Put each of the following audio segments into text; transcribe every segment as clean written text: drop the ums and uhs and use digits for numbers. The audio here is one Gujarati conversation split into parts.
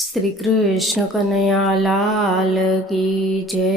શ્રી કૃષ્ણ કનૈયા લાલ કી જય।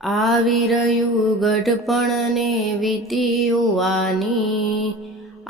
આવી રહ્યું ગઢપણ ને વીતી યુવાની,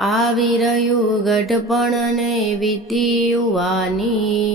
આવી રહ્યું ગઢપણ ને વીતી યુવાની,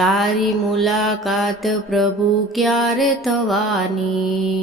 તારી મુલાકાત પ્રભુ ક્યારે થવાની,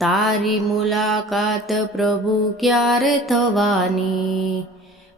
તારી મુલાકાત પ્રભુ ક્યારે થવાની।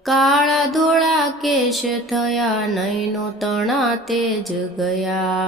કાળા ધોળા કેશ થયા નયનો તણા તેજ ગયા,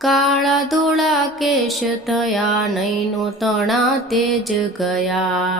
કાળા ધોળા કેશ થયા નયનો તણા તેજ ગયા।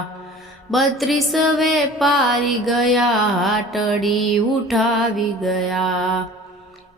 32 વેપારી ગયા હાટડી ઉઠાવી ગયા,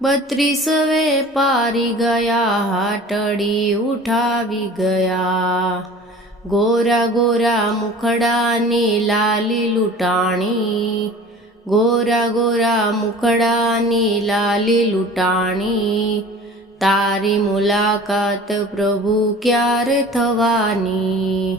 32 વેપારી ગયા હાટડી ઉઠાવી ગયા। ગોરા ગોરા મુખડાની લાલી લૂંટાણી, ગોરા ગોરા મુખડાની લાલી લૂંટાણી, તારી મુલાકાત પ્રભુ ક્યારે થવાની,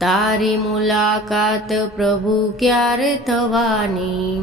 તારી મુલાકાત પ્રભુ ક્યારે થવાની।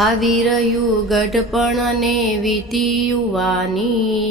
આવી રહ્યું ગઢપણ ને વીતી યુવાની,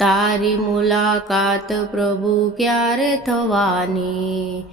તારી મુલાકાત પ્રભુ ક્યારે થવાની।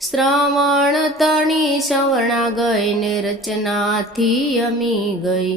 શ્રવણ તણી શ્રવણા ગઈ ને રચનાથી અમી ગઈ,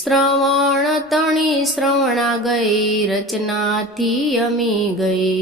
શ્રવણ તણી શ્રવણા ગઈ રચનાથી અમી ગઈ।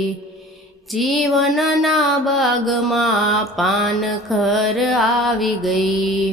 જીવનના બાગમાં પાનખર આવી ગઈ,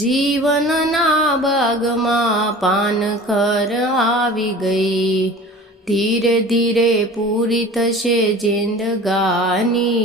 જીવનના બાગમાં પાનખર આવી ગઈ। ધીરે ધીરે પૂરી થશે જિંદગાની,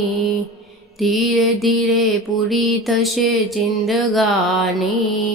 ધીરે ધીરે પૂરી થશે જિંદગાની,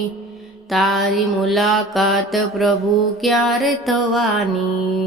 તારી મુલાકાત પ્રભુ ક્યારે થવાની,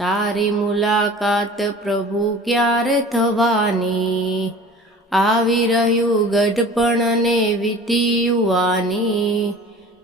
તારી મુલાકાત પ્રભુ ક્યારે થવાની। આવી રહ્યું ગઢપણ ને વીતી યુવાની,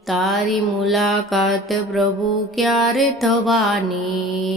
તારી મુલાકાત પ્રભુ ક્યારે થવાની।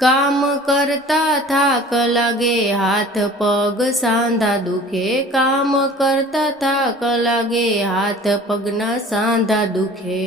કામ કરતા થાક લાગે હાથ પગ સાંધા દુખે, કામ કરતા થાક લાગે હાથ પગના સાંધા દુખે।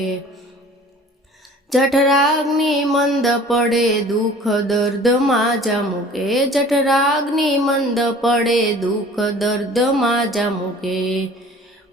જઠરાગ્નિ મંદ પડે દુઃખ દર્દ માજા મૂકે, જઠરાગ્નિ મંદ પડે દુઃખ દર્દ માજા મૂકે।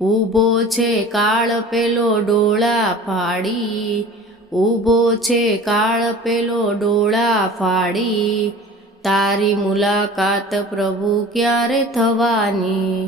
ઊભો છે કાળ પેલો ડોળા ફાડી, ઊભો છે કાળ પેલો ડોળા ફાડી, તારી મુલાકાત પ્રભુ ક્યારે થવાની,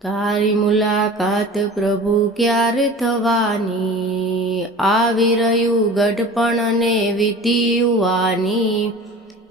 તારી મુલાકાત પ્રભુ ક્યારે થવાની। આવી રહ્યું ગઢપણ ને વીતી યુવાની,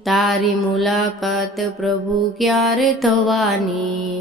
તારી મુલાકાત પ્રભુ ક્યારે થવાની।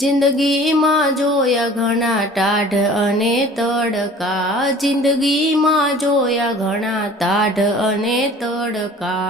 જિંદગીમાં જોયા ઘણા ટાઢ અને તડકા, જિંદગીમાં જોયા ઘણા ટાઢ અને તડકા,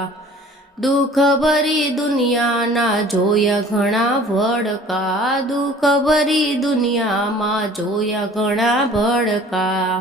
દુઃખ ભરી દુનિયાના જોયા ઘણા ભડકા, દુઃખ ભરી દુનિયામાં જોયા ઘણા ભડકા।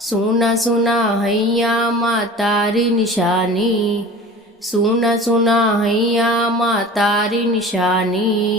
સુના સુના હૈયામાં તારી નિશાની, સુના સુના હૈયામાં તારી નિશાની,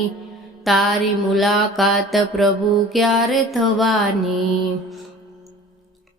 તારી મુલાકાત પ્રભુ ક્યારે થવાની।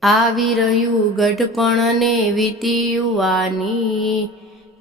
આવી રહ્યું ગઢપણ ને વીતી યુવાની,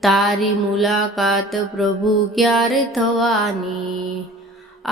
તારી મુલાકાત પ્રભુ ક્યારે થવાની।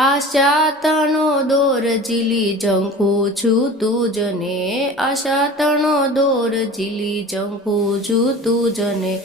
આશા તણો દોર ઝીલી ઝંખું છું તુજને, આશા તણો દોર ઝીલી ઝંખું છું તુજને,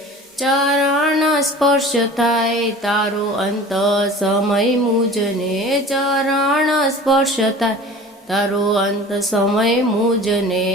ચરણ સ્પર્શ થાય તારો અંત સમય મુજને, ચરણ સ્પર્શ થાય તારો અંત સમય મુજને।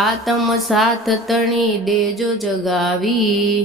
આત્મ સાથ તણી દેજો જગાવી,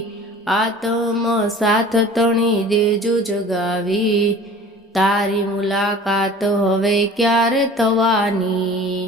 આત્મ સાથ તણી દેજો જગાવી, તારી મુલાકાત હવે ક્યારે થવાની।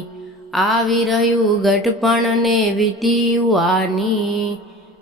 આવી રહ્યું ગઢપણ ને વીતી યુવાની,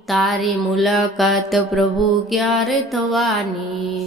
તારી મુલાકાત પ્રભુ ક્યારે થવાની,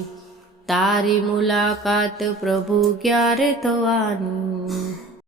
તારી મુલાકાત પ્રભુ ક્યારે થવાની।